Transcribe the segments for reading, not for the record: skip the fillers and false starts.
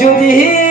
جودی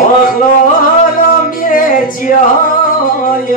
آخلالم یه چیای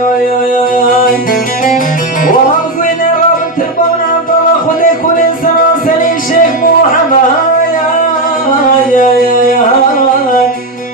ولم کوین رابن تربانم دالا خود کل سراسری شیخ محمد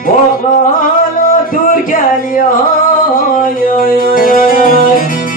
واخلالا ترکلی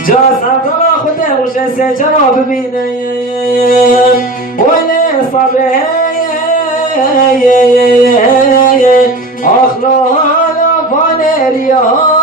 جاسم دالا خود روش سجرا ببینه ولی صبره آخلالا فانریا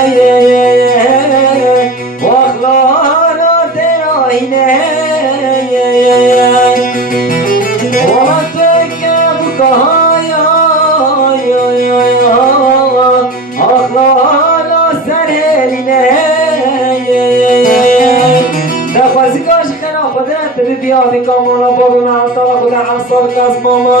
بیادی کامونا بابو نعطا خدا حصل قص ماما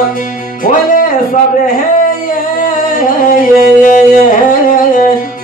ولی صبر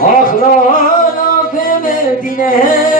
اخلانا في مدينة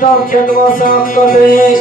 تام کرد و ساختش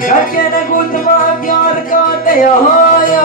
خرکه نگود ما بیار کاته های